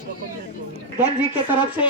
गंज जी की तरफ से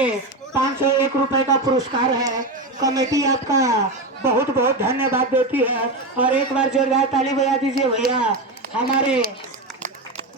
501 रुपए का पुरस्कार है। कमेटी आपका बहुत बहुत धन्यवाद देती है। और एक बार जोरदार ताली बजा दीजिए भैया। हमारे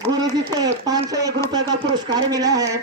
गुरुजी से 501 रुपए का पुरस्कार मिला है।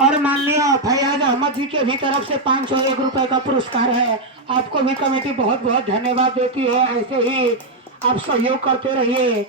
और माननीय फैयाज अहमद जी के भी तरफ से 501 रुपए का पुरस्कार है। आपको भी कमेटी बहुत बहुत धन्यवाद देती है। ऐसे ही आप सहयोग करते रहिए।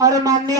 और माननीय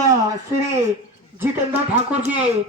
श्री जितेंद्र ठाकुर जी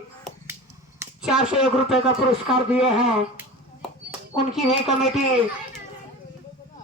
401 रुपए का पुरस्कार दिए हैं। उनकी भी कमेटी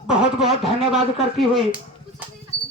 बहुत बहुत धन्यवाद करती हुई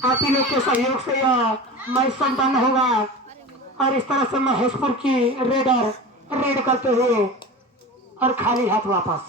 आप ही लोग के सहयोग से यह मैच संपन्न होगा। और इस तरह से महेशपुर की रेड करते हुए और खाली हाथ वापस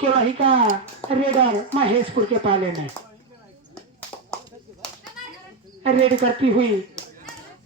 केवही का रेडर महेशपुर के पाले में रेड करती हुई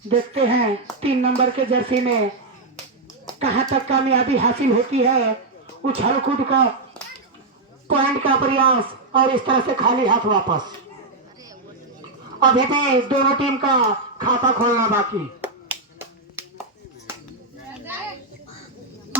देखते हैं 3 नंबर के जर्सी में कहां तक कामयाबी हासिल होती है। उछल कूद का पॉइंट का प्रयास और इस तरह से खाली हाथ वापस। अभी भी दोनों टीम का खाता खोलना बाकी।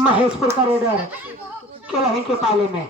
महेशपुर का रेडर केलही के पाले में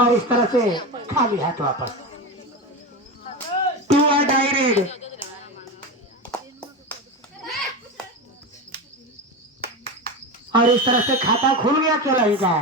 और इस तरह से खाली हाथ वापस। 2 और डाई रेड। और इस तरह से खाता खुल गया केलही का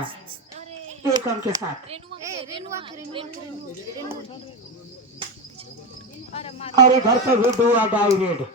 1 अंक के साथ। और इधर से भी 2 और डाई रेड।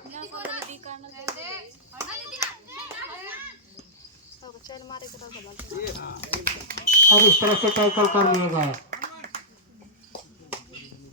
और इस तरह से टैकल कर लिए गए।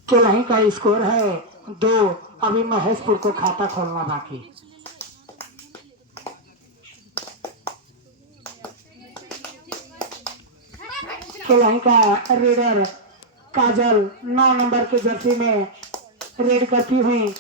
केलही का स्कोर है 2। अभी महेशपुर को खाता खोलना बाकी। केलही का रेडर काजल 9 नंबर के जर्सी में रेड करती हुई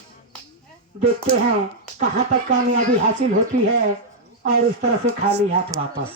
देखते हैं कहां तक कामयाबी हासिल होती है। और इस तरह से खाली हाथ वापस।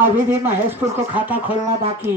अभी भी महेशपुर को खाता खोलना बाकी।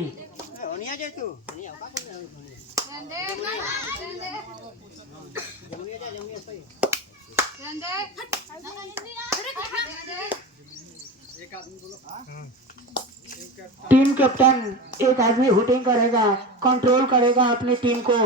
टीम कैप्टन एक आदमी हुटिंग करेगा, कंट्रोल करेगा अपनी टीम को।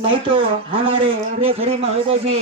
नहीं तो हमारे रेफरी महोदय जी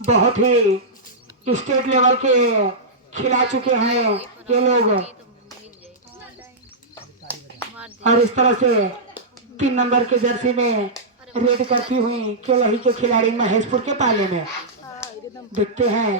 बहुत ही स्टेट लेवल के खिला चुके हैं ये लोग। और इस तरह से 3 नंबर के जर्सी में रेड करती हुई केलही के खिलाड़ी महेशपुर के पाले में देखते हैं।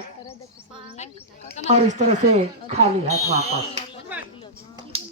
और इस तरह से खाली हाथ वापस।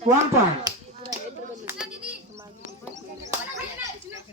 1 पॉइंट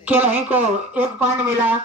केलही को 1 पॉइंट मिला।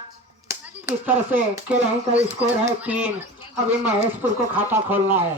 इस तरह से केलही का स्कोर है 3। अभी महेशपुर को खाता खोलना है।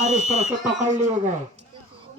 और इस तरह से पकड़ लिए गए।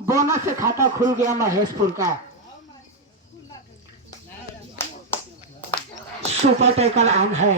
बोनस से खाता खुल गया महेशपुर का। सुपर टैकल ऑन है।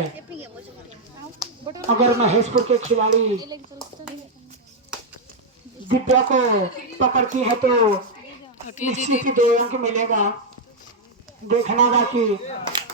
अगर महेशपुर के खिलाड़ी दिव्या को पकड़ती है तो निश्चित ही 2 अंक मिलेगा। देखना बाकी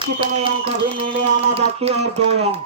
कितने अंक अभी मिलने आना बाकी और 2 अंक।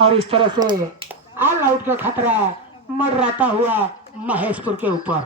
और इस तरह से ऑल आउट का खतरा मंडराता हुआ महेशपुर के ऊपर।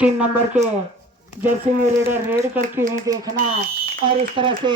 3 नंबर के जर्सी में रेडर रेड करती हुई देखना। और इस तरह से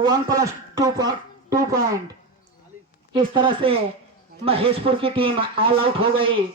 1+2 पॉइंट। इस तरह से महेशपुर की टीम ऑल आउट हो गई।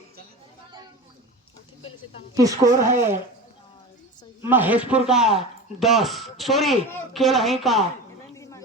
स्कोर है महेशपुर का 10, सॉरी केलही का।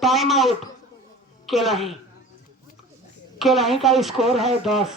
टाइम आउट केलही का स्कोर है 10,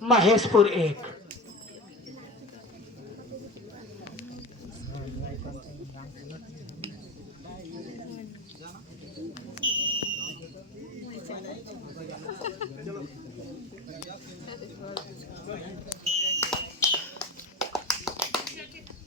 महेशपुर 1।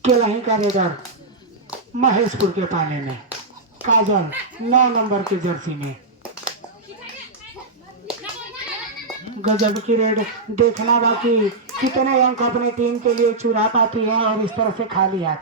केलही का रेडर महेशपुर के पाले में काजल 9 नंबर की जर्सी में। गजब की रेड, देखना बाकी कितने अंक अपनी टीम के लिए चुरा पाती है और इस तरह से खाली हाथ।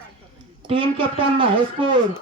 टीम कैप्टन महेशपुर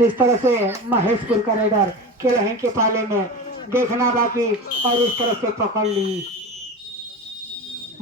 इस तरह से महेशपुर का रेडर केलही के पाले में, देखना बाकी और इस तरह से पकड़ ली।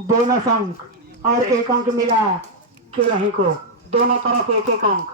बोनस अंक और 1 अंक मिला केलही को, दोनों तरफ 1-1 अंक।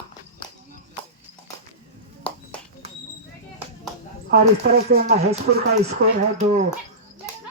और इस तरह से महेशपुर का स्कोर है 2,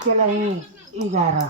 केलही 11।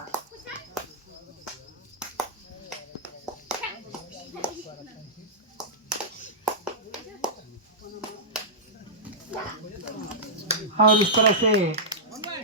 और इस तरह से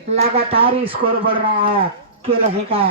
लगातार स्कोर बढ़ रहा है केलही का।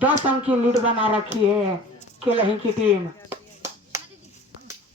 10 अंक की लीड बना रखी है केलही की टीम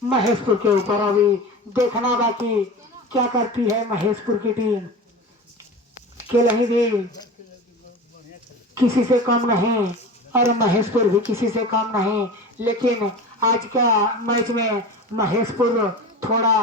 महेशपुर के ऊपर। अभी देखना बाकी क्या करती है महेशपुर की टीम। केलही भी किसी से कम नहीं और महेशपुर भी किसी से कम नहीं, लेकिन आज का मैच में महेशपुर थोड़ा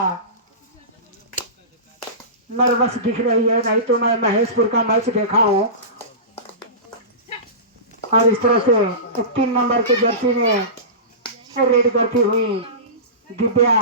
नर्वस दिख रही है। नहीं तो मैं महेशपुर का मैच देखा हूँ। और इस तरह से 3 नंबर के जर्सी में रेड करती हुई दिव्या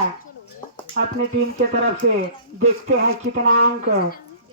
अपनी टीम के तरफ से, देखते हैं कितना अंक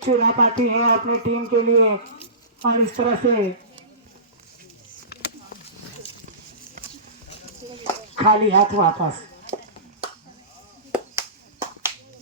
चुरा पाती है अपनी टीम के लिए। और इस तरह से खाली हाथ वापस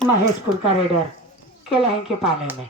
महेशपुर का रेडर केलही के पाले में।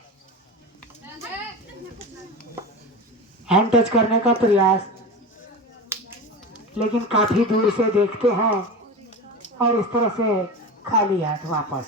हैंड टच करने का प्रयास, लेकिन काफी दूर से देखते हैं और इस तरह से खाली हाथ वापस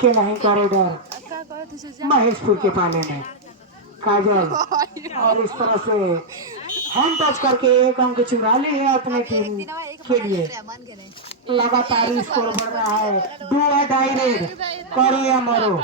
केलही का रेडर महेशपुर के पाले में काजल। और इस तरह से हैंड टच करके 1 अंक चुरा ली है अपने टीम के लिए। लगातार स्कोर बढ़ रहा है, डू और डाई रेड, करो या मरो।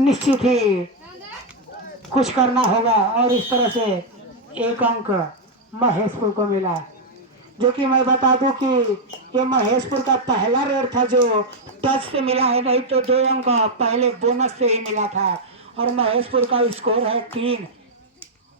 निश्चित ही कुछ करना होगा। और इस तरह से 1 अंक महेशपुर को मिला, जो कि मैं बता दूं कि ये महेशपुर का पहला रेड था जो टच से मिला है, नहीं तो 2 अंक पहले बोनस से ही मिला था। और महेशपुर का स्कोर है 3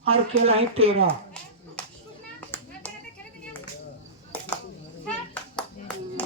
और केलही 13।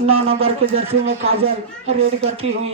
नौ नंबर के जर्सी में काजल रेड करती हुई,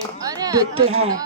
देखते हैं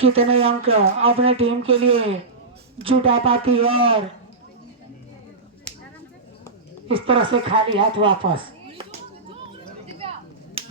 कितने अंक अपने टीम के लिए जुटा पाती है। और इस तरह से खाली हाथ वापस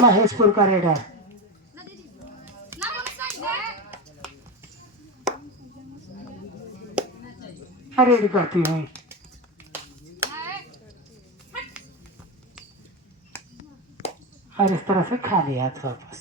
महेशपुर का रेडर रेड करती हुई। और इस तरह से खाली हाथ वापस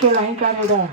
केलही का रेडर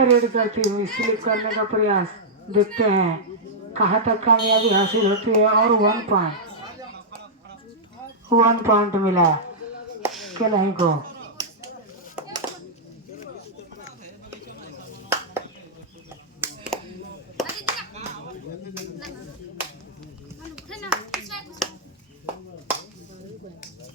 रेड करती हुई स्लिप करने का प्रयास, देखते हैं कहां तक कामयाबी हासिल होती है। और 1 पॉइंट मिला केलही को।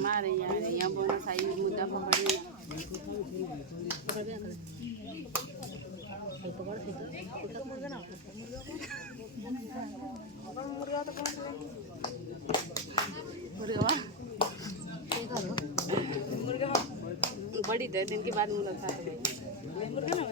मारे यार यहाँ बोनस आई मुद्दा पकड़े मुर्गा बड़ी 10 दिन के बाद मुर्गा था मुर्गा ना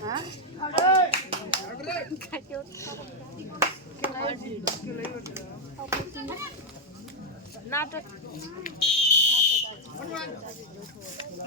हाँ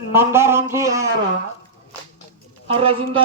नंदाराम जी और राजेंद्र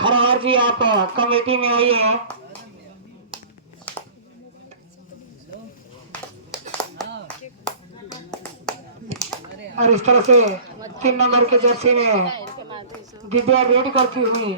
खरवार जी, आप कमेटी में आइए। और इस तरह से 3 नंबर के जर्सी में दिव्या रेड करती हुई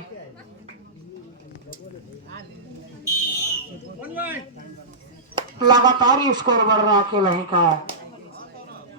लगातार स्कोर बढ़ रहा केलाही का,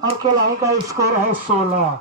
और केलाही का स्कोर है 16,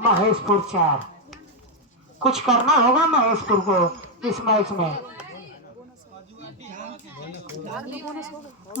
महेशपुर 4। कुछ करना होगा महेशपुर को इस मैच में।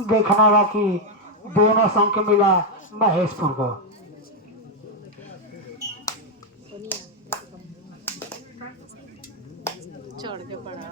देखना होगा कि बोनस अंक मिला महेशपुर को। चढ़ के पड़ा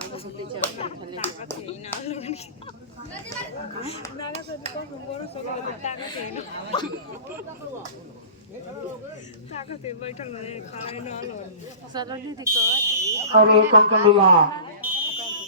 और 1 अंक मिला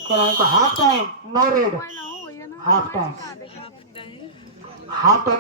केलाही को। Half time, no raid. Half time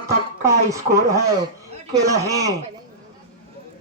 तक का स्कोर है केलाही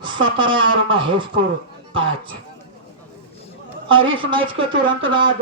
17 और महेशपुर 5। और इस मैच के तुरंत बाद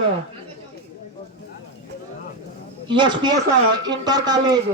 SPS inter college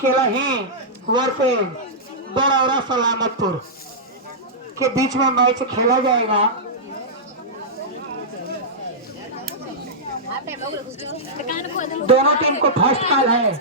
Kelahi versus Badaura Salamatpur के बीच में मैच खेला जाएगा। दोनों टीम को फर्स्ट कॉल है।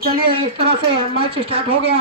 चलिए इस तरह से मैच स्टार्ट हो गया।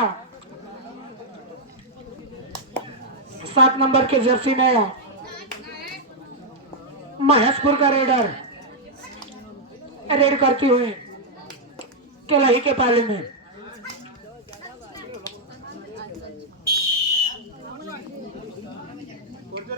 7 नंबर के जर्सी में महेशपुर का रेडर रेड करती हुई केलाही के पाले में।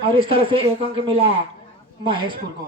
और इस तरह से 1 अंक मिला महेशपुर को।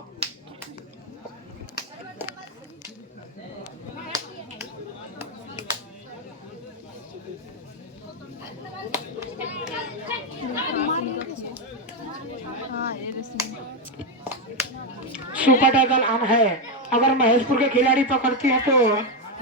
सुपर टाइगल ऑन है। अगर महेशपुर के खिलाड़ी पकड़ती है तो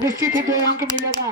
निश्चित ही 2 अंक मिलेगा।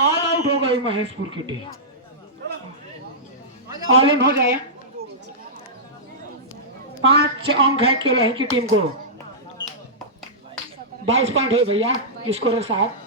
ऑल आउट हो गई महेशपुर की टीम। ऑल इन हो जाए। 5 अंक है केलाही की टीम को। 22 पॉइंट है भैया स्कोरर साहब।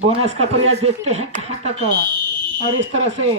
बोनस का प्रयास देखते हैं कहां तक। और इस तरह से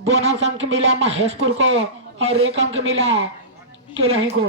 बोनस अंक मिला महेशपुर को और 1 अंक मिला केलाही को।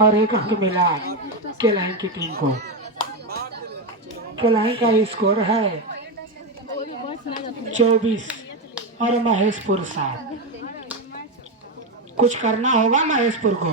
और 1 अंक मिला केलाही की टीम को। केलाही का स्कोर है 24 और महेशपुर 7। कुछ करना होगा महेशपुर को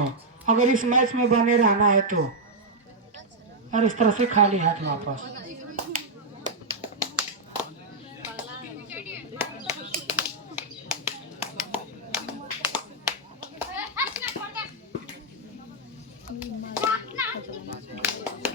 अगर इस मैच में बने रहना है तो। और इस तरह से खाली हाथ वापस।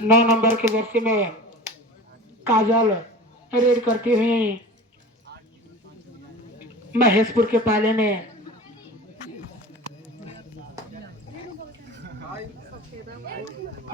नौ नंबर के जर्सी में काजल रेड करती हुई महेशपुर के पाले में।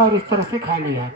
और इस तरह से खाली है।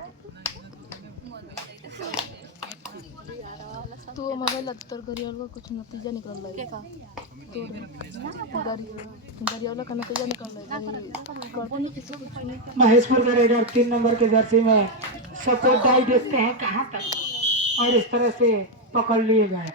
तो मोबाइल तर गरियाल कुछ नतीजा निकल रहा है का गरियाल का नतीजा निकल रहा है। महेशपुर का रेडर 3 नंबर के जर्सी में सपोर्ट डाई देखते हैं कहां तक। और इस तरह से पकड़ लिए गए।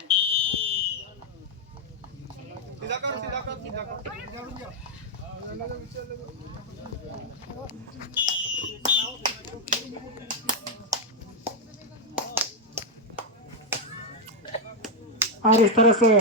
और इस तरह से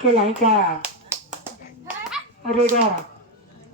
केलाही का रेडर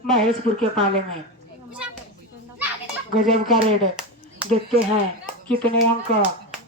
महेशपुर के पाले में। गजब का रेड देखते हैं कितने अंक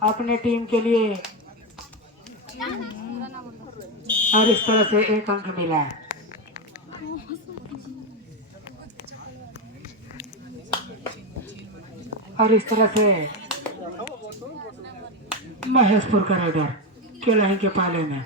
अपने टीम के लिए। और इस तरह से 1 अंक मिला। और इस तरह से महेशपुर का रेडर केलाही के पाले में।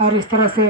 और इस तरह से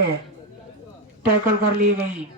टैकल कर ली गई।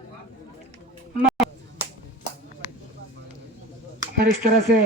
और इस तरह से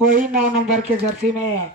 वही 9 नंबर के जर्सी में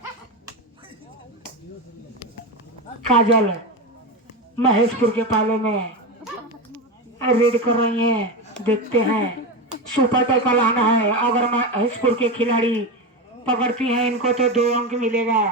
काजल महेशपुर के पाले में रेड कर रही हैं। देखते हैं सुपर टैकल आना है। अगर महेशपुर के खिलाड़ी पकड़ती हैं इनको तो 2 अंक मिलेगा।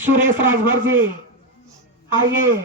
सुरेश राजभर जी आइए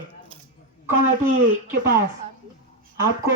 कमेटी के पास, आपको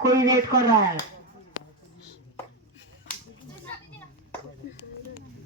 कोई वेट कर रहा है।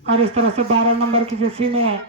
और इस तरह से 12 नंबर की जर्सी में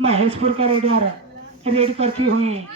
महेशपुर का रेडर रेड करती हुई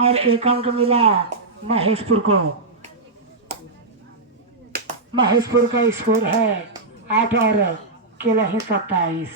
और 1 अंक मिला महेशपुर को। महेशपुर का स्कोर है 8 और केला है 27।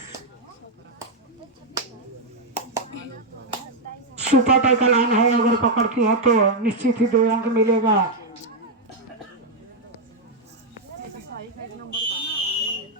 सुपर टैकल आन है, अगर पकड़ती है तो निश्चित ही 2 अंक मिलेगा।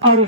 और